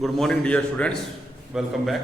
Good morning dear students, welcome back.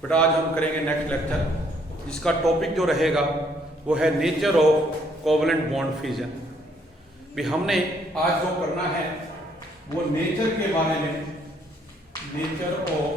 बेटा आज हम करेंगे नेक्स्ट लेक्चर, जिसका टॉपिक जो रहेगा वो है nature of covalent bond fission. भी हमने आज जो करना है वो नेचर के बारे में, nature of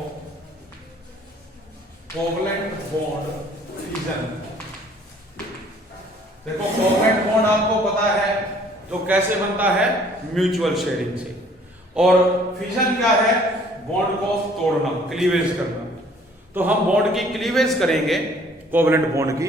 covalent bond fission. देखो कोवलेंट बॉन्ड आपको पता है तो कैसे बनता है, म्यूचुअल शेयरिंग से। और फिजन क्या है, बॉन्ड को तोड़ना, क्लीवेज करना। तो हम बॉन्ड की क्लीवेज करेंगे, कोवलेंट बॉन्ड की।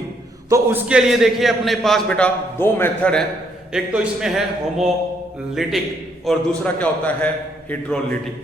तो उसके लिए देखिए अपने पास बेटा दो मेथड है। एक तो इसमें है होमोलिटिक और दूसरा क्या होता है, हिड्रोलिटिक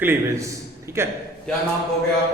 क्लीवेज। ठीक है, क्या नाम दोगे आप?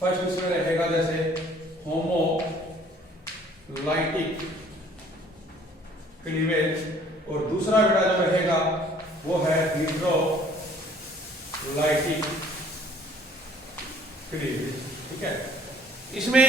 फर्स्ट इसमें रहेगा जैसे होमोलाइटिक क्लीवेज और दूसरा बेटा जो रहेगा वो है हिड्रोलाइटिक क्लीवेज। ठीक है, इसमें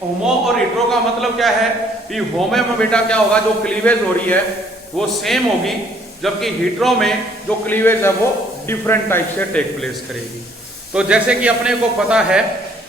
होमो और हिड्रो का मतलब क्या है कि होमो में बेटा क्या होगा, जो क्लीवेज हो रही है वो सेम होगी, जबकि हिड्रो में जो क्लीवेज है वो डिफरेंट टाइप से टेक प्लेस करेगी। तो जैसे कि अपने को पता है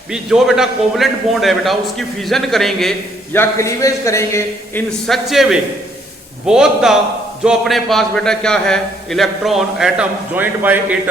भी जो बेटा कोवलेंट बॉन्ड है बेटा उसकी फिजन करेंगे या क्लीवेज करेंगे इन सच ए वे बोथ द, जो अपने पास बेटा क्या है, electron atom joint by it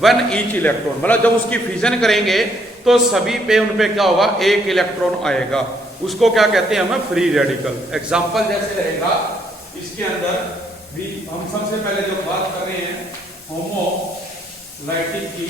one each electron, मतलब जब उसकी फिजन करेंगे तो सभी पे उन पे क्या होगा, एक इलेक्ट्रॉन आएगा। उसको क्या कहते हैं, हमें फ्री रेडिकल। एग्जांपल जैसे रहेगा इसके अंदर भी, हम सबसे पहले जो बात कर रहे हैं होमोलाइटिक की,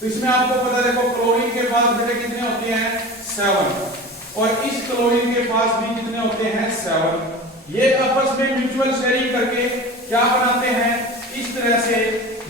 तो इसमें आपको पता है देखो क्लोरीन के पास बेटे कितने होते हैं, 7, और इस क्लोरीन के पास भी कितने होते हैं, 7। ये आपस में म्यूचुअल शेयरिंग करके क्या बनाते हैं, इस तरह से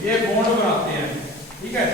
ये बॉन्ड बनाते हैं। ठीक है,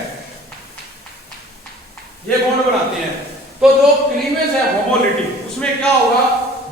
ये बॉन्ड बनाते हैं। तो जो क्लीवेज है होमोलिटिक, उसमें क्या होगा,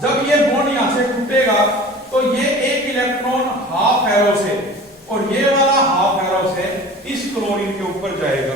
जब ये बॉन्ड यहां से टूटेगा तो ये एक इलेक्ट्रॉन हाफ एरो से और ये वाला हाफ एरो से इस क्लोरीन के ऊपर जाएगा।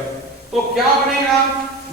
तो क्या बनेगा,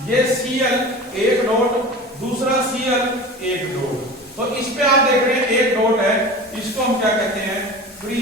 ये Cl एक डॉट, दूसरा Cl एक डॉट। तो इस पे आप देख रहे हैं एक डॉट है, इसको हम क्या कहते हैं, फ्री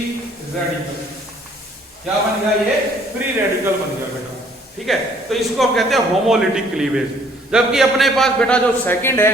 रेडिकल। क्या बन गया, ये फ्री रेडिकल बन गया बेटा। ठीक है, तो इसको हम कहते हैं होमोलिटिक क्लीवेज। जबकि अपने पास बेटा जो सेकंड है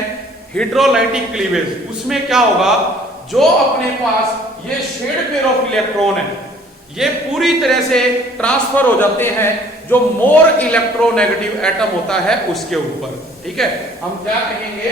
हिड्रोलाइटिक क्लीवेज, उसमें क्या होगा, जो अपने पास ये शेड पेयर ऑफ इलेक्ट्रॉन है ये पूरी तरह से ट्रांसफर हो जाते हैं जो मोर इलेक्ट्रोनेगेटिव एटम होता है उसके ऊपर। ठीक है, हम क्या कहेंगे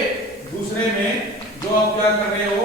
दूसरे में, जो आप क्या कर रहे हो,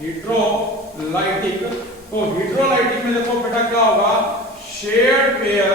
हिड्रोलाइटिक। तो हिड्रोलाइटिक में देखो बेटा क्या होगा, shared pair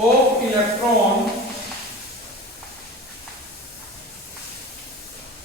of electron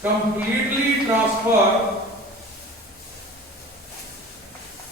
completely transfer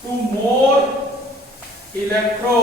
to more electro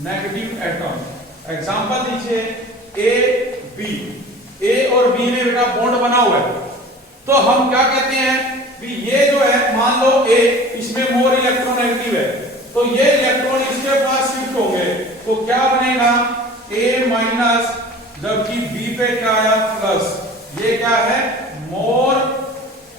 negative atom. Example दीजिए ए बी, ए और बी में बेटा बॉन्ड बना हुआ है, तो हम क्या कहते हैं कि ये जो है, मान लो ए, इसमें मोर इलेक्ट्रोनेगेटिव है, तो ये इलेक्ट्रॉन इसके पास शिफ्ट हो गए, तो क्या बनेगा, ए माइनस, जबकि बी पे क्या आया, प्लस। ये क्या है, मोर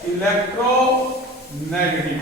इलेक्ट्रोनेगेटिव,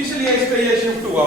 इसलिए इस पे ये शिफ्ट हुआ।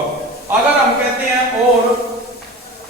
अगर हम कहते हैं और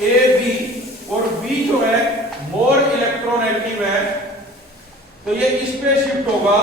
ए बी और बी जो है मोर इलेक्ट्रोनेगेटिव है, तो ये इस पे शिफ्ट होगा,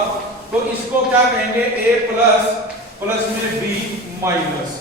तो इसको क्या कहेंगे, ए प्लस, प्लस में बी माइनस।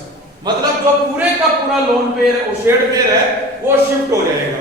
मतलब जो पूरे का पूरा लोन पेयर शेड पेयर है वो शिफ्ट हो जाएगा।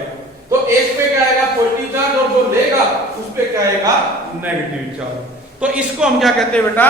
तो एक पे क्या आएगा, पॉजिटिव चार्ज, और जो लेगा उस पे क्या आएगा, नेगेटिव चार्ज। तो इसको हम क्या कहते हैं बेटा,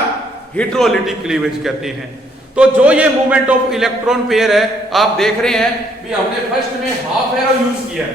हिड्रोलिटिक क्लीवेज कहते हैं। तो जो ये मूवमेंट ऑफ इलेक्ट्रॉन पेयर है, आप देख रहे हैं भी हमने फर्स्ट में हाफ एरो यूज किया है,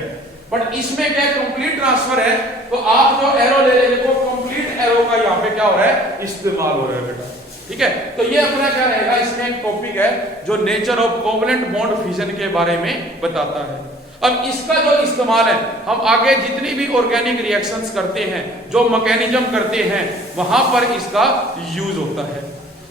बट इसमें क्या कंप्लीट ट्रांसफर है। तो आप जो एरो ले रहे हो, कंप्लीट एरो का यहाँ पे क्या हो रहा है, इस्तेमाल हो रहा है बेटा। ठीक है, तो ये अपना क्या रहेगा, इसमें एक टॉपिक है जो nature of covalent bond fission के बारे में बताता है। अब इसका जो इस्तेमाल है, हम आगे जितनी भी ऑर्गेनिक रिएक्शंस करते हैं, जो मैकेनिज्म करते हैं, वहां पर इसका यूज होता है।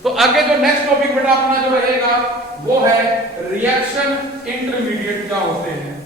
तो आगे जो नेक्स्ट टॉपिक बेटा अपना जो रहेगा वो है रिएक्शन इंटरमीडिएट क्या होते हैं।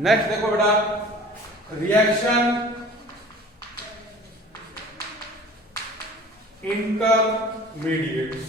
नेक्स्ट देखो बेटा, रिएक्शन इंटरमीडिएट्स।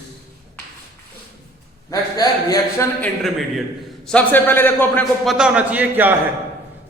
नेक्स्ट है रिएक्शन इंटरमीडिएट। सबसे पहले देखो अपने को पता होना चाहिए क्या है।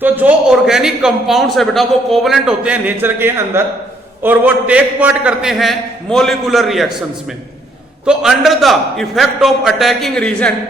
तो जो ऑर्गेनिक कंपाउंड्स है बेटा वो कोवलेंट होते हैं नेचर के अंदर और वो टेक पार्ट करते हैं मॉलिक्यूलर रिएक्शंस में। तो under the effect of attacking reagent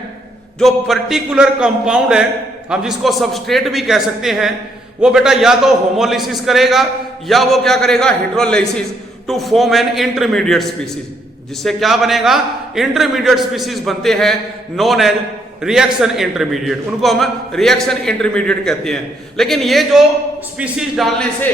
जो पर्टिकुलर कंपाउंड है, हम जिसको सबस्ट्रेट भी कह सकते हैं, वो बेटा या तो होमोलिसिस करेगा या वो क्या करेगा hydrolysis to form an intermediate species, जिससे क्या बनेगा इंटरमीडिएट स्पीसीज बनते हैं नोन एज रिएक्शन इंटरमीडिएट। उनको हम रिएक्शन इंटरमीडिएट कहते हैं। लेकिन ये जो स्पीसीज डालने से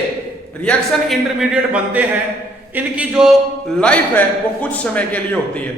रिएक्शन इंटरमीडिएट बनते हैं, इनकी जो लाइफ है वो कुछ समय के लिए होती है,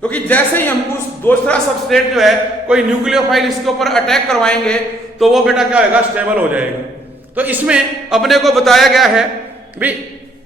क्योंकि जैसे ही हम कुछ दूसरा सबस्ट्रेट जो है कोई न्यूक्लियोफाइल इसके ऊपर अटैक करवाएंगे तो वो बेटा क्या होगा स्टेबल हो जाएगा। तो इसमें अपने को बताया गया है भी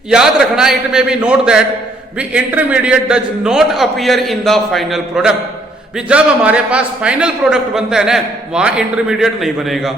याद रखना, it may be note that be intermediate does not appear in the final product. भी जब हमारे पास फाइनल प्रोडक्ट बनता है ना वहां इंटरमीडिएट नहीं बनेगा।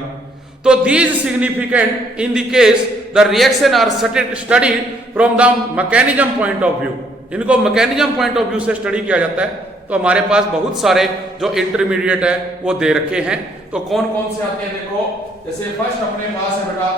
तो these significant in the case the reaction are studied from the mechanism point of view. इनको मैकेनिज्म पॉइंट ऑफ व्यू से स्टडी किया जाता है। तो हमारे पास बहुत सारे जो इंटरमीडिएट है वो दे रखे हैं। तो कौन कौन से आते हैं देखो, जैसे फर्स्ट अपने पास है बेटा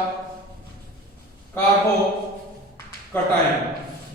कार्बोकटायन।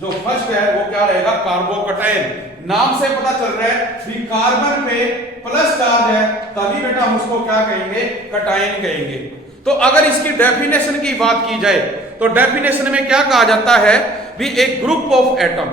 जो फर्स्ट है वो क्या रहेगा कार्बोकटायन। नाम से पता चल रहा है कि कार्बन पे प्लस चार्ज है, तभी बेटा हम उसको क्या कहेंगे कटायन कहेंगे। तो अगर इसकी डेफिनेशन की बात की जाए तो डेफिनेशन में क्या कहा जाता है भी एक ग्रुप ऑफ एटम,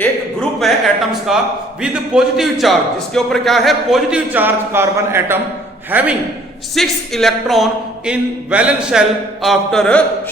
एक ग्रुप है एटम्स का विद पॉजिटिव चार्ज, जिसके ऊपर क्या है positive charge carbon atom having 6 electron in valence shell after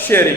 sharing.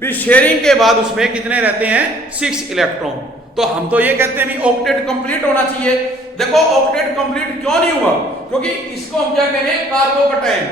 फिर शेयरिंग के बाद उसमें कितने रहते हैं 6 इलेक्ट्रॉन। तो हम तो ये कहते हैं भी ऑक्टेट कंप्लीट होना चाहिए। देखो ऑक्टेट कंप्लीट क्यों नहीं हुआ, क्योंकि इसको हम क्या कह रहे हैं कार्बोकटायन,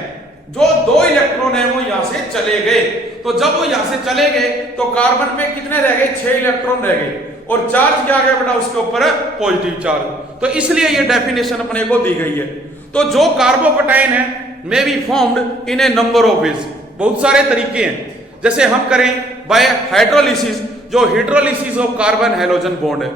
जो 2 इलेक्ट्रॉन है वो यहां से चले गए। तो जब वो यहां से चले गए तो कार्बन पे कितने रह गए 6 इलेक्ट्रॉन रह गए और चार्ज क्या गया बेटा उसके ऊपर पॉजिटिव चार्ज। तो इसलिए ये डेफिनेशन अपने को दी गई है। तो जो कार्बोकटायन है may be formed in A number of ways, बहुत सारे तरीके हैं। जैसे हम करें बाय हाइड्रोलिसिस, जो hydrolysis of carbon halogen bond है,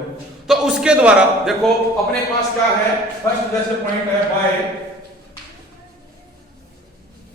तो उसके द्वारा देखो अपने पास क्या है फर्स्ट जैसे पॉइंट है बाय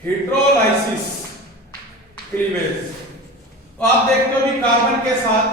हाइड्रोलाइसिस क्लीवेज। तो आप देखते हो कि कार्बन के साथ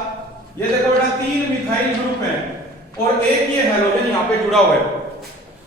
ये देखो बेटा 3 मिथाइल ग्रुप है और एक ये हैलोजन यहां पे जुड़ा हुआ है।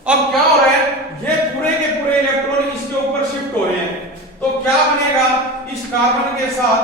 अब क्या हो रहा है ये पूरे के पूरे इलेक्ट्रॉन इसके ऊपर शिफ्ट हो रहे हैं। तो क्या बनेगा इस कार्बन के साथ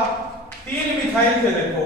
3 मिथाइल थे देखो,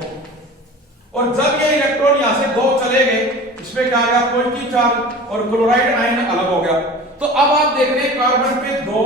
और जब ये इलेक्ट्रॉन यहां से 2 चले गए इसमें क्या आ गया पॉजिटिव चार्ज और क्लोराइड आयन अलग हो गया। तो अब आप देख रहे हैं कार्बन पे 2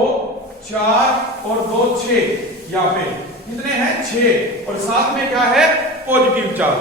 4 और 2 6, यहां पे कितने हैं 6 और साथ में क्या है पॉजिटिव चार्ज।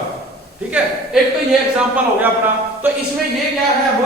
ठीक है, एक तो ये एग्जांपल हो गया अपना। तो इसमें ये क्या है अब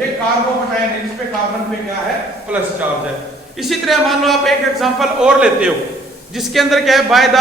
ये कार्बोकटायन है, इस पे कार्बन पे क्या है प्लस चार्ज है। इसी तरह मान लो आप एक एग्जांपल और लेते हो जिसके अंदर क्या है by the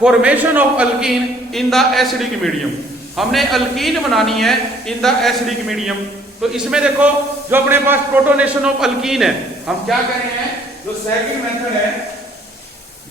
formation of alkyne in the acidic medium. हमने अल्कीन बनानी है इन द एसिडिक मीडियम। तो इसमें देखो जो अपने पास प्रोटोनेशन ऑफ अल्कीन है, हम क्या कर रहे हैं जो सेकंड मेथड है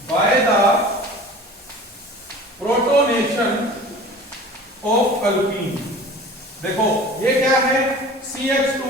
by the protonation of alkyne. देखो ये क्या है CH2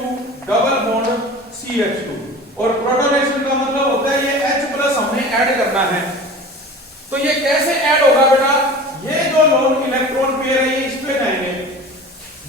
डबल बॉन्ड CH2 और प्रोटोनेशन का मतलब होता है ये H+ हमने ऐड करना है। तो ये कैसे ऐड होगा बेटा, ये जो लोन इलेक्ट्रॉन पेयर है ये इस पे जाएंगे,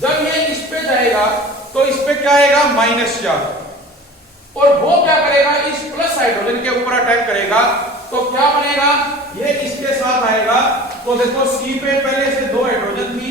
जब ये इस पे जाएगा तो इस पे क्या आएगा माइनस चार्ज और वो क्या करेगा इस प्लस हाइड्रोजन के ऊपर अटैक करेगा। तो क्या बनेगा ये इसके साथ आएगा। तो देखो C पे पहले से 2 हाइड्रोजन थी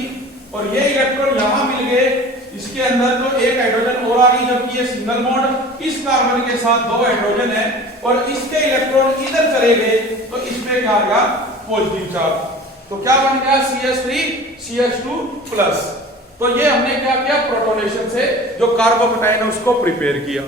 और ये इलेक्ट्रॉन यहां मिल गए इसके अंदर, तो एक हाइड्रोजन और आ गई, जबकि ये सिंगल बॉन्ड इस कार्बन के साथ 2 हाइड्रोजन है और इसके इलेक्ट्रॉन इधर चले गए तो इसमें क्या आ गया पॉजिटिव चार्ज। तो क्या बन गया CH3 CH2+। तो ये हमने क्या किया प्रोटोनेशन से जो कार्बोकटायन है उसको प्रिपेयर किया।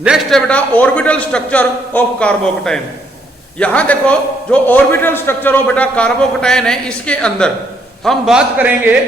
नेक्स्ट है बेटा ऑर्बिटल स्ट्रक्चर ऑफ कार्बोकटायन। यहां देखो जो ऑर्बिटल स्ट्रक्चर ऑफ बेटा कार्बोकटायन है इसके अंदर हम बात करेंगे।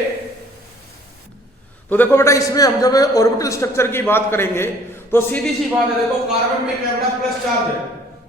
तो देखो बेटा इसमें हम जब ऑर्बिटल स्ट्रक्चर की बात करेंगे तो सीधी सी बात है, देखो कार्बन में क्या बेटा प्लस चार्ज है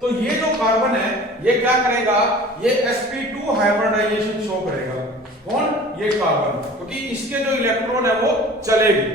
तो ये जो कार्बन है ये क्या करेगा, ये sp2 हाइब्रिडाइजेशन शो करेगा। कौन, ये कार्बन, क्योंकि इसके जो इलेक्ट्रॉन है वो चलेगी।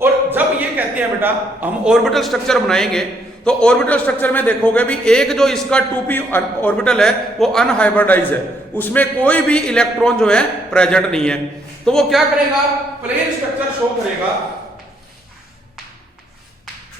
और जब ये कहते हैं बेटा हम ऑर्बिटल स्ट्रक्चर बनाएंगे, तो ऑर्बिटल स्ट्रक्चर में देखोगे भी एक जो इसका 2p ऑर्बिटल है वो अनहाइब्रिडाइज है, उसमें कोई भी इलेक्ट्रॉन जो है प्रेजेंट नहीं है। तो वो क्या करेगा, प्लेन स्ट्रक्चर शो करेगा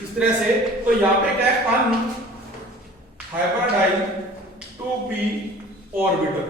इस तरह से। तो यहां पे क्या है, अनहाइब्रिडाइज 2p ऑर्बिटल।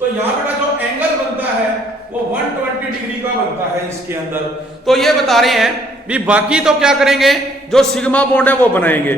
तो यहां पे जो एंगल बनता है वो 120 डिग्री का बनता है इसके अंदर। तो ये बता रहे हैं भी बाकी तो क्या करेंगे, जो सिग्मा बॉन्ड है वो बनाएंगे,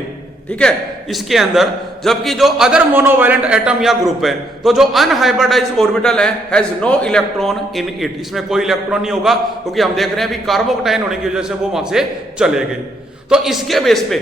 ठीक है, इसके अंदर। जबकि जो अदर मोनोवैलेंट एटम या ग्रुप है, तो जो अनहाइब्रिडाइज्ड ऑर्बिटल है has no electron in it, इसमें कोई इलेक्ट्रॉन नहीं होगा, क्योंकि हम देख रहे हैं भी कार्बोकटाइन होने की वजह से वो वहां से चले गए। तो इसके बेस पे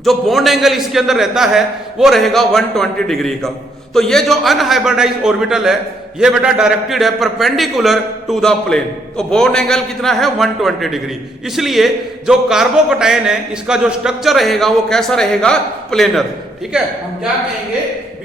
जो बॉन्ड एंगल इसके अंदर रहता है वो रहेगा 120 डिग्री का। तो ये जो अनहाइब्रिडाइज्ड ऑर्बिटल है ये बेटा डायरेक्टेड है परपेंडिकुलर टू द प्लेन, तो बॉन्ड एंगल कितना है 120 डिग्री। इसलिए जो कार्बोकटायन है इसका जो स्ट्रक्चर रहेगा वो कैसा रहेगा, प्लेनर, ठीक है। हम क्या कहेंगे,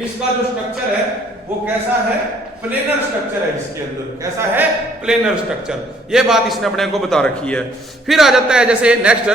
इसका जो स्ट्रक्चर है वो कैसा है, प्लेनर स्ट्रक्चर है इसके अंदर, कैसा है, प्लेनर स्ट्रक्चर। ये बात इसने अपने को बता रखी है। फिर आ जाता है जैसे नेक्स्ट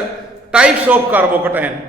टाइप्स ऑफ कार्बोकटायन,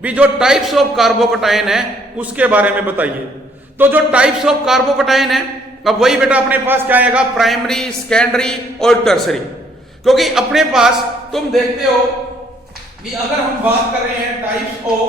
भी जो टाइप्स ऑफ कार्बोकटायन है उसके बारे में बताइए। तो जो टाइप्स ऑफ कार्बोकटायन है, अब वही बेटा अपने पास क्या आएगा, प्राइमरी, सेकेंडरी और टर्सरी। क्योंकि अपने पास तुम देखते हो कि अगर हम बात कर रहे हैं टाइप्स ऑफ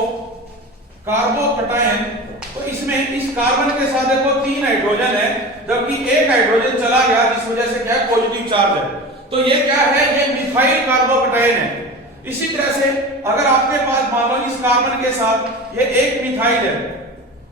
कार्बोकटायन, तो इसमें इस कार्बन के साथ देखो 3 हाइड्रोजन है, जबकि एक हाइड्रोजन चला गया जिस वजह से क्या है, पॉजिटिव चार्ज है। तो ये क्या है, ये मिथाइल कार्बोकटायन है। इसी तरह से अगर आपके पास मान लो इस कार्बन के साथ ये एक मिथाइल है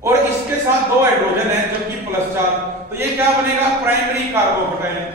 और इसके साथ 2 हाइड्रोजन है जबकि प्लस चार्ज, तो ये क्या बनेगा, प्राइमरी कार्बोकटायन।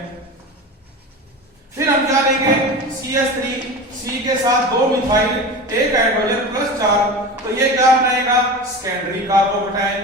फिर हम क्या लेंगे, CH3, C के साथ 2 मिथाइल, 1 हाइड्रोजन प्लस चार्ज, तो ये क्या बनाएगा, सेकेंडरी कार्बोकटायन।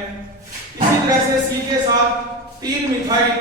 इसी तरह से C के साथ 3 मिथाइल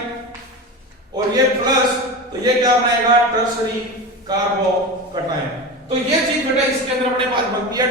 और ये प्लस, तो ये क्या बनाएगा, टर्सरी कार्बोकटायन। तो ये चीज बेटा इसके अंदर अपने पास बनती है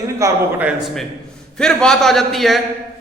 इन कार्बोकटायंस में। फिर बात आ जाती है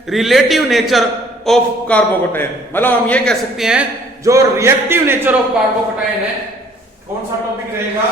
रिलेटिव नेचर ऑफ कार्बोकटायन, मतलब हम ये कह सकते हैं जो रिएक्टिव नेचर ऑफ कार्बोकटायन है, कौन सा टॉपिक रहेगा,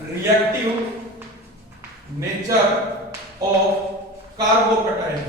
रिएक्टिव नेचर ऑफ कार्बोकटायन।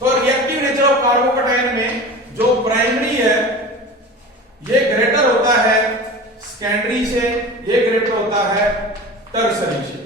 तो रिएक्टिव नेचर ऑफ कार्बोकटायन में जो प्राइमरी है ये ग्रेटर होता है सेकेंडरी से, ये ग्रेटर होता है टर्सरी से,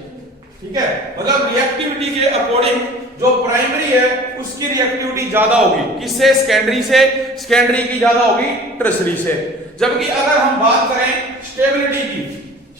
ठीक है। मतलब रिएक्टिविटी के अकॉर्डिंग जो प्राइमरी है उसकी रिएक्टिविटी ज्यादा होगी, किससे, सेकेंडरी से, सेकेंडरी की ज्यादा होगी टर्सरी से। जबकि अगर हम बात करें स्टेबिलिटी की,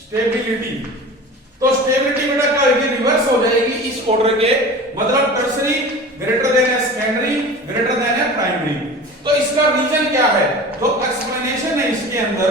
स्टेबिलिटी, तो स्टेबिलिटी बेटा क्या होगी, रिवर्स हो जाएगी इस ऑर्डर के, मतलब टर्सरी ग्रेटर देन है सेकेंडरी, ग्रेटर देन है प्राइमरी। तो इसका रीजन क्या है, जो एक्सप्लेनेशन है इसके अंदर,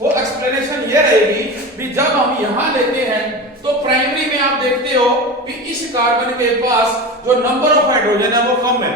वो एक्सप्लेनेशन ये रहेगी कि जब हम यहां लेते हैं तो प्राइमरी में आप देखते हो कि इस कार्बन के पास जो नंबर ऑफ हाइड्रोजन है वो कम है,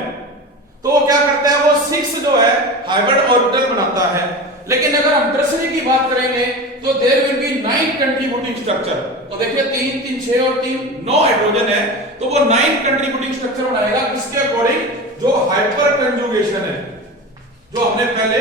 तो वो क्या करता है, वो 6 जो है हाइब्रिड ऑर्बिटल बनाता है। लेकिन अगर हम टर्सरी की बात करेंगे तो there will be 9 contributing structure. तो देखिए 3 3 6 और 3 9 हाइड्रोजन है, तो वो 9 कंट्रीब्यूटिंग स्ट्रक्चर बनाएगा, किसके अकॉर्डिंग, जो हाइपर कंजुगेशन है जो हमने पहले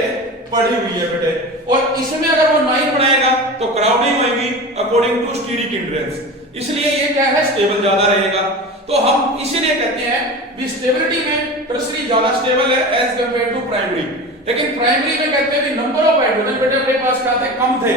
पढ़ी हुई है बेटे। और इसमें अगर वो 9 बनाएगा तो क्राउडिंग होगी अकॉर्डिंग टू स्टीरिक हिंड्रेंस, इसलिए ये क्या है, स्टेबल ज्यादा रहेगा। तो हम इसीलिए कहते हैं भी स्टेबिलिटी में टर्सरी ज्यादा स्टेबल है एज कंपेयर टू प्राइमरी। लेकिन प्राइमरी में कहते हैं भी नंबर ऑफ हाइड्रोजन बेटे अपने पास क्या थे, कम थे,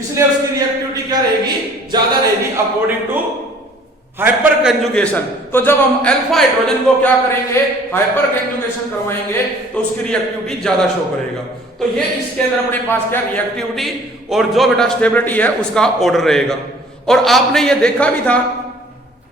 इसलिए उसकी रिएक्टिविटी क्या रहेगी, ज्यादा रहेगी अकॉर्डिंग टू हाइपर कंजुगेशन। तो जब हम अल्फा हाइड्रोजन को क्या करेंगे, हाइपर कंजुगेशन करवाएंगे तो उसकी रिएक्टिविटी ज्यादा शो करेगा। तो ये इसके अंदर अपने पास क्या, रिएक्टिविटी और जो बेटा स्टेबिलिटी है उसका ऑर्डर रहेगा। और आपने ये देखा भी था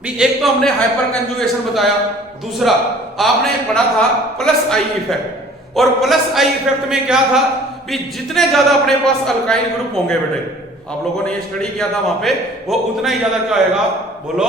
भी, एक तो हमने हाइपर कंजुगेशन बताया, दूसरा आपने पढ़ा था प्लस आई इफेक्ट। और प्लस आई इफेक्ट में क्या था भी, जितने ज्यादा अपने पास अल्काइल ग्रुप होंगे बेटे, आप लोगों ने ये स्टडी किया था वहां पे, वो उतना ही ज्यादा क्या होगा, बोलो,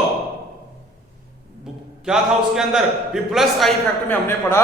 क्या था उसके अंदर भी प्लस आई इफेक्ट में हमने पढ़ा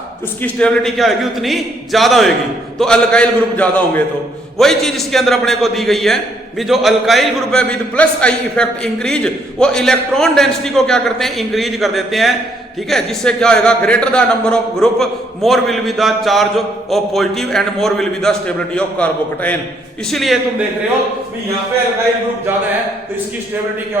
उसकी स्टेबिलिटी क्या होगी उतनी ज्यादा होगी, तो अल्काइल ग्रुप ज्यादा होंगे। तो वही चीज इसके अंदर अपने को दी गई है भी जो अल्काइल ग्रुप है with plus I effect increase, वो इलेक्ट्रॉन डेंसिटी को क्या करते हैं इंक्रीज कर देते हैं, ठीक है, जिससे क्या होगा greater the number of group more will be the charge of positive and more will be the stability of कार्बोकटाइन। इसीलिए तुम देख रहे हो भी यहाँ पे अल्काइल ग्रुप ज्यादा है तो इसकी स्टेबिलिटी क्या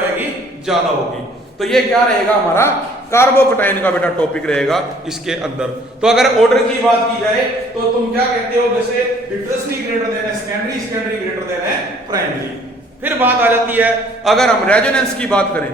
होगी ज्यादा होगी। तो ये क्या रहेगा हमारा कार्बोकटाइन का बेटा टॉपिक रहेगा इसके अंदर। तो अगर ऑर्डर की बात की जाए तो तुम क्या कहते हो जैसे टर्शियरी ग्रेटर देन है सेकेंडरी, सेकेंडरी ग्रेटर देन है प्राइमरी। फिर बात आ जाती है अगर हम रेजोनेंस की बात करें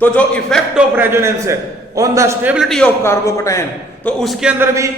तो जो इफेक्ट ऑफ रेजोनेंस है ऑन द स्टेबिलिटी ऑफ कार्बोकटाइन, तो उसके अंदर भी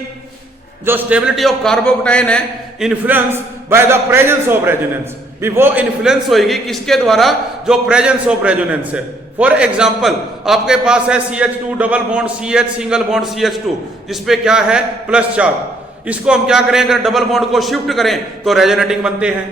जो स्टेबिलिटी ऑफ कार्बोकटाइन है influence by the presence of resonance, भी वो इन्फ्लुएंस होगी किसके द्वारा जो प्रेजेंस ऑफ रेजोनेंस है। फॉर एग्जाम्पल आपके पास है CH2 double bond CH single bond CH2 जिसपे क्या है प्लस चार्ज, इसको हम क्या करें अगर डबल बॉन्ड को शिफ्ट करें तो रेजोनेटिंग बनते हैं।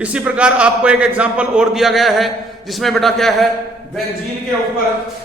इसी प्रकार आपको एक एग्जांपल और दिया गया है जिसमें बेटा क्या है बेंजीन के ऊपर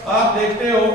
आप देखते हो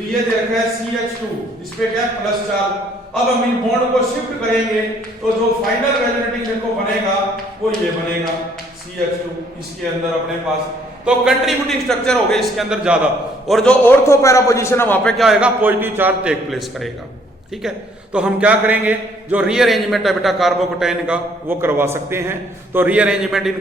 ये दे रखा है CH2 जिसपे क्या है प्लस चार्ज। अब हम इन बॉन्ड को शिफ्ट करेंगे तो जो फाइनल रेजोनेटिंग देखो बनेगा वो ये बनेगा CH2 इसके अंदर अपने पास, तो कंट्रीब्यूटिंग स्ट्रक्चर हो गया इसके अंदर ज्यादा, और जो ऑर्थो पैरा पोजीशन है वहां पे क्या होगा पॉजिटिव चार्ज टेक प्लेस करेगा, ठीक है। तो हम क्या करेंगे जो रीअरेंजमेंट है बेटा कार्बोकटाइन का वो करवा सकते हैं। तो रीअरेंजमेंट इन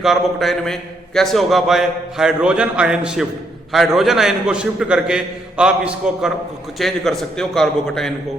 कार्बोकटाइन में कैसे होगा bye hydrogen ion shift, hydrogen ion को शिफ्ट करके आप इसको चेंज कर सकते हो कार्बोकटाइन को,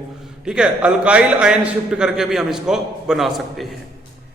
ठीक है। अल्काइल आयन शिफ्ट करके भी हम इसको बना सकते हैं।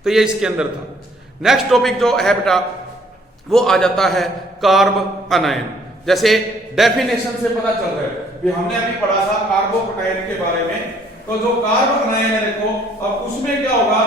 तो ये इसके अंदर था। नेक्स्ट टॉपिक जो है बेटा वो आ जाता है कार्ब अनायन। जैसे डेफिनेशन से पता चल रहा है कि हमने अभी पढ़ा था कार्बोकटाइन के बारे में, तो जो कार्ब अनायन है देखो अब उसमें क्या होगा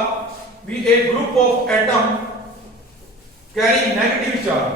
भी एक group of atom carry negative charge,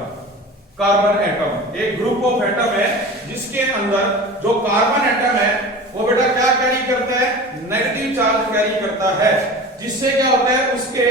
carbon atom एक ग्रुप ऑफ एटम है जिसके अंदर जो कार्बन एटम है वो बेटा क्या कैरी करता है नेगेटिव चार्ज कैरी करता है, जिससे क्या होता है उसके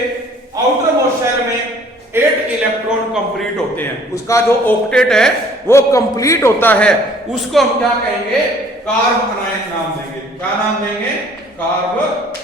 आउटर मोस्ट शेल में 8 इलेक्ट्रॉन कंप्लीट होते हैं, उसका जो ऑक्टेट है वो कंप्लीट होता है, उसको हम क्या कहेंगे कार्ब अनायन नाम देंगे। क्या नाम देंगे कार्ब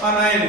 अनायन।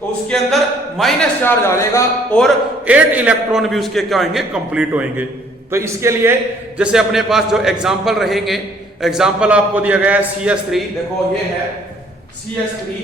तो उसके अंदर माइनस चार्ज आ जाएगा और 8 इलेक्ट्रॉन भी उसके क्या होंगे कंप्लीट होंगे। तो इसके लिए जैसे अपने पास जो एग्जांपल रहेंगे, एग्जांपल आपको दिया गया है CH3, देखो ये है CH3,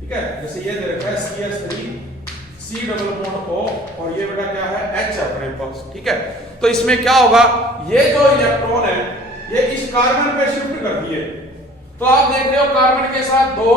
ठीक है, जैसे ये दे रखा है CH3 C double bond O और ये बेटा क्या है H अपने पास, ठीक है। तो इसमें क्या होगा ये जो इलेक्ट्रॉन है ये इस कार्बन पे शिफ्ट कर दिए, तो आप देख रहे हो कार्बन के साथ 2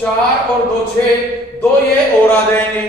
4 और 2 6, 2 ये और आ जाएंगे,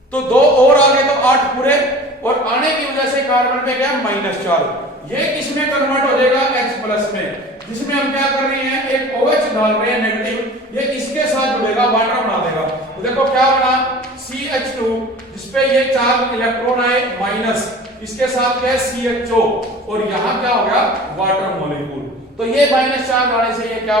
तो 2 और आ गए तो 8 पूरे, और आने की वजह से कार्बन पे क्या माइनस चार्ज, ये किसमें कन्वर्ट हो जाएगा H प्लस में, जिसमें हम क्या कर रहे हैं एक OH डाल रहे हैं नेगेटिव, ये इसके साथ जुड़ेगा वाटर बना देगा। तो देखो क्या बना CH2 जिसपे ये 4 इलेक्ट्रॉन आए माइनस, इसके साथ क्या है CHO और यहां क्या हो गया वाटर मॉलिक्यूल, तो ये माइनस चार्ज आने से ये क्या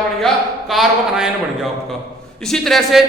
बन गया कार्ब अनायन बन गया आपका। इसी तरह से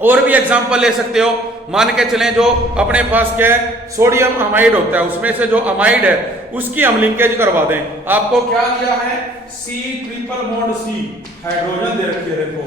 और भी एग्जांपल ले सकते हो, मान के चलें जो अपने पास क्या है सोडियम अमाइड होता है, उसमें से जो अमाइड है उसकी हम लिंकेज करवा दें। आपको क्या दिया है C triple bond C hydrogen दे रखी है, देखो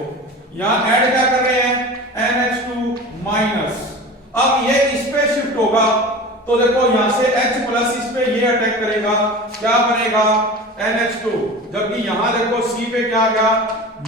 यहां ऐड क्या कर रहे हैं NH2 माइनस, अब ये इस पे शिफ्ट होगा तो देखो यहां से H प्लस इस पे ये अटैक करेगा, क्या बनेगा NH2, जबकि यहां देखो C पे क्या आ गया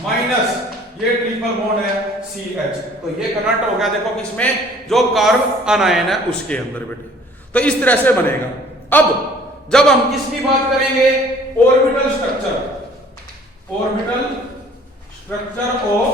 माइनस, ये ट्रिपल बॉन्ड है CH, तो ये कनेक्ट हो गया देखो किसमें जो कार्ब अनायन है उसके अंदर बेटे। तो इस तरह से बनेगा। अब जब हम किसकी बात करेंगे orbital structure, orbital structure of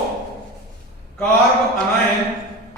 carb अनायन,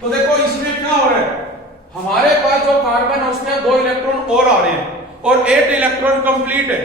तो देखो इसमें क्या हो रहा है हमारे पास जो कार्बन है उसमें 2 इलेक्ट्रॉन और आ रहे हैं और 8 इलेक्ट्रॉन कंप्लीट है।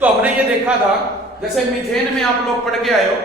तो हमने ये देखा था जैसे मीथेन में आप लोग पढ़ के आए हो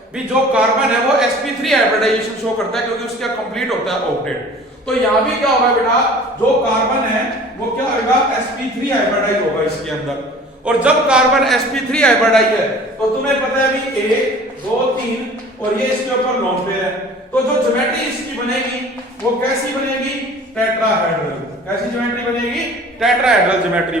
भी जो कार्बन है वो sp3 हाइब्रिडाइजेशन शो करता है क्योंकि उसका कंप्लीट होता है ऑक्टेट। तो यहां भी क्या होगा बेटा जो कार्बन है वो क्या होगा sp3 हाइब्रिडाइज होगा इसके अंदर, और जब कार्बन sp3 हाइब्रिडाइज है तो तुम्हें पता है भी 1 2 3 और ये इसके ऊपर लोन पेयर है, तो जो ज्योमेट्री इसकी बनेगी वो कैसी बनेगी टेट्राहेड्रल, कैसी ज्योमेट्री बनेगी टेट्राहेड्रल ज्योमेट्री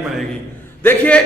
बनेगी। देखिए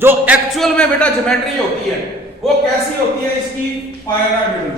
जो एक्चुअल में बेटा ज्योमेट्री होती है वो कैसी होती है, इसकी पिरामिडल,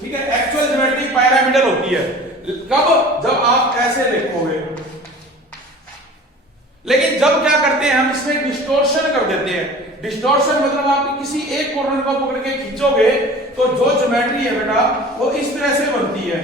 ठीक है, एक्चुअल ज्योमेट्री पिरामिडल होती है। कब? जब आप ऐसे देखोगे। लेकिन जब क्या करते हैं हम इसमें डिस्टॉर्शन कर देते हैं। डिस्टॉर्शन मतलब आप किसी एक कॉर्नर को पकड़ के खींचोगे तो जो ज्योमेट्री है बेटा वो इस तरह से बनती है,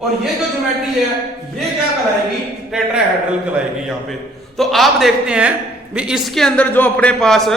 और ये जो ज्योमेट्री है ये क्या कहलाएगी, टेट्राहेड्रल कहलाएगी यहाँ पे। तो आप देखते हैं भी इसके अंदर जो अपने पास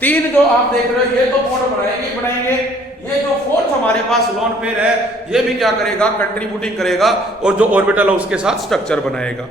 तीन जो आप देख रहे हो ये तो कोण बनाएंगे, ये जो फोर्थ हमारे पास लोन पेयर है ये भी क्या करेगा, कंट्रीब्यूटिंग करेगा, और जो ऑर्बिटल है उसके साथ स्ट्रक्चर बनाएगा,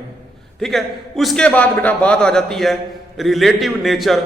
ठीक है। उसके बाद बेटा बात आ जाती है relative nature,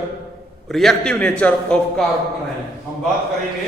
reactive nature of carb ion. हम बात करेंगे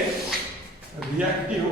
reactive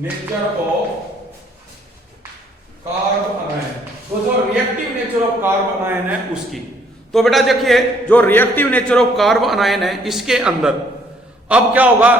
nature of carb ion. तो जो reactive nature of carb ion है उसकी, तो बेटा देखिए जो reactive nature of carb ion है इसके अंदर अब क्या होगा,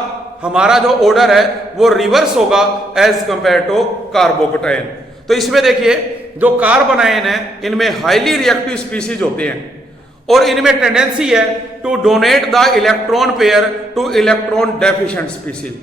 हमारा जो ऑर्डर है वो रिवर्स होगा एज कंपेयर टू कार्बोकेटायन। तो इसमें देखिए जो कार्बन आयन है इनमें हाईली रिएक्टिव स्पीसीज होते हैं और इनमें टेंडेंसी है to donate the electron pair to electron deficient species.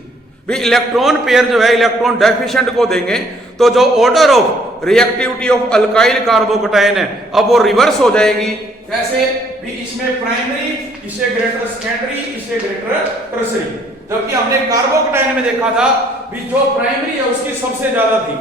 भी इलेक्ट्रॉन पेयर जो है इलेक्ट्रॉन डेफिशिएंट को देंगे तो जो order of reactivity of alkyl carbocation है अब वो रिवर्स हो जाएगी। कैसे? भी इसमें प्राइमरी, इसे ग्रेटर सेकेंडरी, इसे ग्रेटर टर्सरी। जबकि हमने कार्बोकेटायन में देखा था भी जो प्राइमरी है उसकी सबसे ज्यादा थी,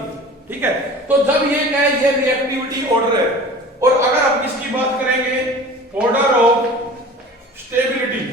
ठीक है। तो जब ये क्या है, ये रिएक्टिविटी ऑर्डर है, और अगर हम किसकी बात करेंगे, ऑर्डर ऑफ स्टेबिलिटी,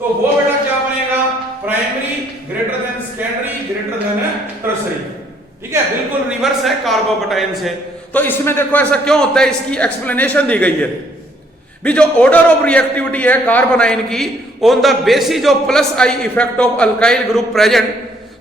तो वो बेटा क्या बनेगा, primary greater than secondary greater than tertiary, ठीक है। बिल्कुल रिवर्स है कार्बोकेटायन से। तो इसमें देखो ऐसा क्यों होता है, इसकी एक्सप्लेनेशन दी गई है। भी जो ऑर्डर ऑफ रिएक्टिविटी है कार्बन आयन की on the basis of plus I effect of alkyl group present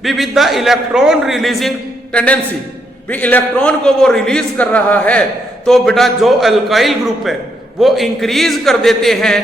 भी with the electron releasing tendency, भी इलेक्ट्रॉन को वो रिलीज कर रहा है तो बेटा जो अल्काइल ग्रुप है वो इंक्रीज कर देते हैं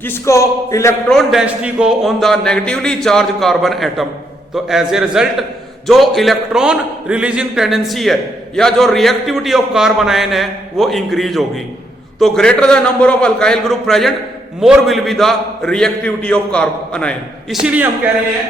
किसको, इलेक्ट्रॉन डेंसिटी को on the negatively charge carbon atom. तो एज ए रिजल्ट जो इलेक्ट्रॉन रिलीजिंग टेंडेंसी है या जो रिएक्टिविटी ऑफ कार्बन आयन है वो इंक्रीज होगी। तो greater the number of alkyl group present more will be the reactivity of carbon ion. इसीलिए हम कह रहे हैं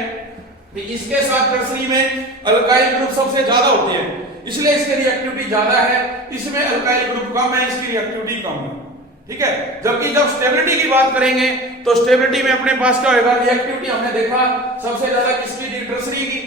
कि इसके साथ टर्सरी में अल्काइल ग्रुप सबसे ज्यादा होते हैं, इसलिए इसकी रिएक्टिविटी ज्यादा है, इसमें अल्काइल ग्रुप कम है, इसकी रिएक्टिविटी कम है, ठीक है। जबकि जब स्टेबिलिटी की बात करेंगे तो स्टेबिलिटी में अपने पास क्या होगा, रिएक्टिविटी हमने देखा सबसे ज्यादा किसकी थी, टर्सरी की,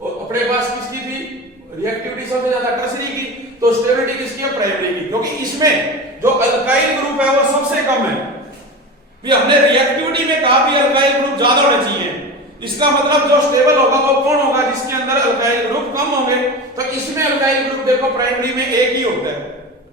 और अपने पास किसकी थी, रिएक्टिविटी सबसे ज्यादा टर्सरी की। तो स्टेबिलिटी किसकी है, प्राइमरी की, क्योंकि इसमें जो अल्काइल ग्रुप है वो सबसे कम है। भी हमने रिएक्टिविटी में कहा भी अल्काइल ग्रुप ज्यादा होना चाहिए, इसका मतलब जो स्टेबल होगा वो कौन होगा, जिसके अंदर अल्काइल ग्रुप कम होंगे। तो इसमें अल्काइल ग्रुप देखो प्राइमरी में एक ही होता है,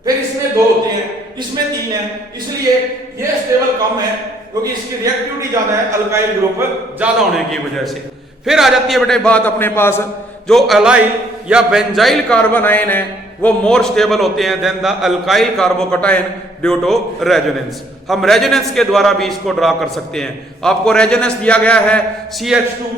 फिर इसमें दो होते हैं, इसमें तीन है, इसलिए ये स्टेबल कम है क्योंकि इसकी रिएक्टिविटी ज्यादा है अल्काइल ग्रुप ज्यादा होने की वजह से। फिर आ जाती है बेटे बात अपने पास जो अलाइल या बेंजाइल कार्बन आयन है वो मोर स्टेबल होते हैं then the alkyl carbocation due to resonance. हम रेजोनेंस के द्वारा भी इसको ड्रा कर सकते हैं। आपको रेजोनेंस दिया गया है CH2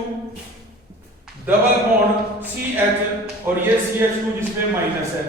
डबल बॉन्ड CH और ये CH2 जिसमें माइनस है।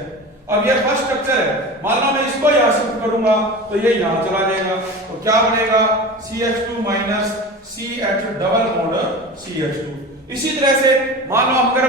अब ये फर्स्ट स्ट्रक्चर है, मान लो मैं इसको यहां शिफ्ट करूंगा तो ये यहां चला जाएगा, तो क्या बनेगा CH2 minus CH double bond CH2। इसी तरह से मान लो हम अगर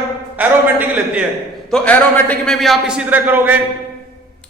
एरोमेटिक लेते हैं तो एरोमेटिक में भी आप इसी तरह करोगे,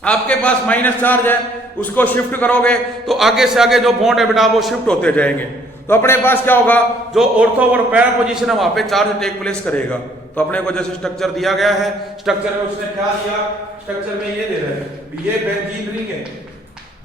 आपके पास माइनस चार्ज है उसको शिफ्ट करोगे तो आगे से आगे जो बॉन्ड है बेटा वो शिफ्ट होते जाएंगे। तो अपने पास क्या होगा, जो ऑर्थो और पैरा पोजीशन है वहां पे चार्ज टेक प्लेस करेगा। तो अपने को जैसे स्ट्रक्चर दिया गया है, स्ट्रक्चर में उसने क्या दिया, स्ट्रक्चर में ये दे रहे हैं ये बेंजीन रिंग है,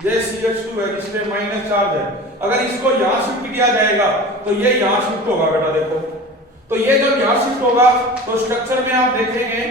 ये CH2 है जिसमें माइनस चार्ज है। अगर इसको यहां शिफ्ट किया जाएगा तो ये यहां शिफ्ट होगा बेटा, देखो तो ये जब यहां शिफ्ट होगा तो स्ट्रक्चर में आप देखेंगे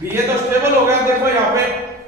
भी ये तो स्टेबल हो गया, देखो यहाँ पे,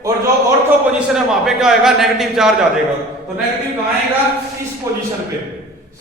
और जो ऑर्थो पोजीशन है वहां पे क्या आएगा, नेगेटिव चार्ज आ जाएगा। तो नेगेटिव कहां आएगा, इस पोजीशन पे,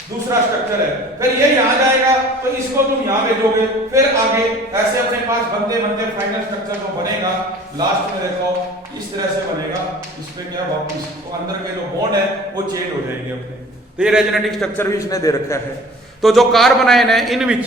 दूसरा स्ट्रक्चर है। फिर ये यहां जाएगा तो इसको तुम यहां भेजोगे, फिर आगे ऐसे अपने पास बनते बनते फाइनल स्ट्रक्चर जो बनेगा लास्ट में देखो इस तरह से बनेगा। इस पे क्या वापस तो अंदर के जो बॉन्ड है वो चेंज हो जाएंगे अपने। तो ये रेजोनेटिक स्ट्रक्चर भी इसने दे रखा है। तो जो कार्बन आयन है इन विच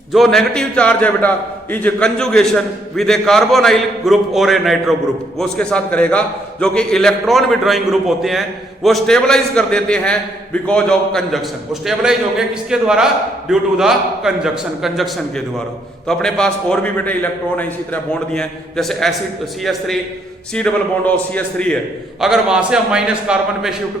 जो नेगेटिव चार्ज है बेटा is conjugation with A carbonyl group और ए नाइट्रो ग्रुप, वो उसके साथ करेगा, जो कि इलेक्ट्रॉन विड्रॉइंग ग्रुप होते हैं, वो स्टेबलाइज कर देते हैं बिकॉज ऑफ कंजक्शन। वो स्टेबलाइज होंगे किसके द्वारा? ड्यू टू द कंजक्शन के द्वारा। तो अपने पास और भी बेटे इलेक्ट्रॉन है इसी तरह बॉन्ड दिए हैं, जैसे acid CH3 C double bond और CH3 है, अगर वहां से हम माइनस कार्बन पे शिफ्ट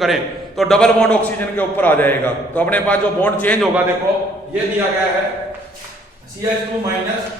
करें तो डबल बॉन्ड ऑक्सीजन के ऊपर आ जाएगा। तो अपने पास जो बॉन्ड चेंज होगा, देखो ये दिया गया है CH2 minus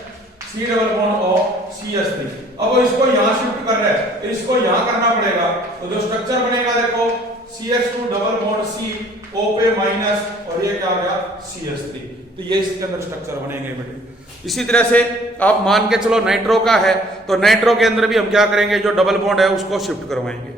C double bond और CH3। अब वो इसको यहां शिफ्ट कर रहा है तो इसको यहां करना पड़ेगा, तो जो स्ट्रक्चर बनेगा देखो CH2 double bond C O पे माइनस और ये क्या आ गया CH3। तो ये इसके अंदर स्ट्रक्चर बनेंगे बेटे। इसी तरह से आप मान के चलो नाइट्रो का है, तो नाइट्रो के अंदर भी हम क्या करेंगे, जो डबल बॉन्ड है उसको शिफ्ट करवाएंगे।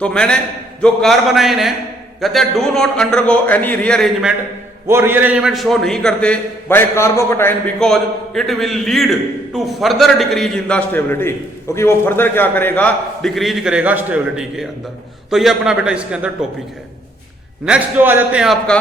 तो मैंने जो कार्बन आयन है कहते हैं do not undergo any rearrangement, वो रीअरेंजमेंट शो नहीं करते by carbocation because it will lead to further decrease in the stability, क्योंकि वो फर्दर क्या करेगा, डिक्रीज करेगा स्टेबिलिटी के अंदर। तो ये अपना बेटा इसके अंदर टॉपिक है। नेक्स्ट जो आ जाते हैं आपका,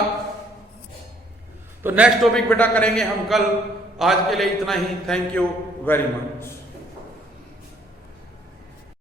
तो नेक्स्ट टॉपिक बेटा करेंगे हम कल। आज के लिए इतना ही। Thank you very much.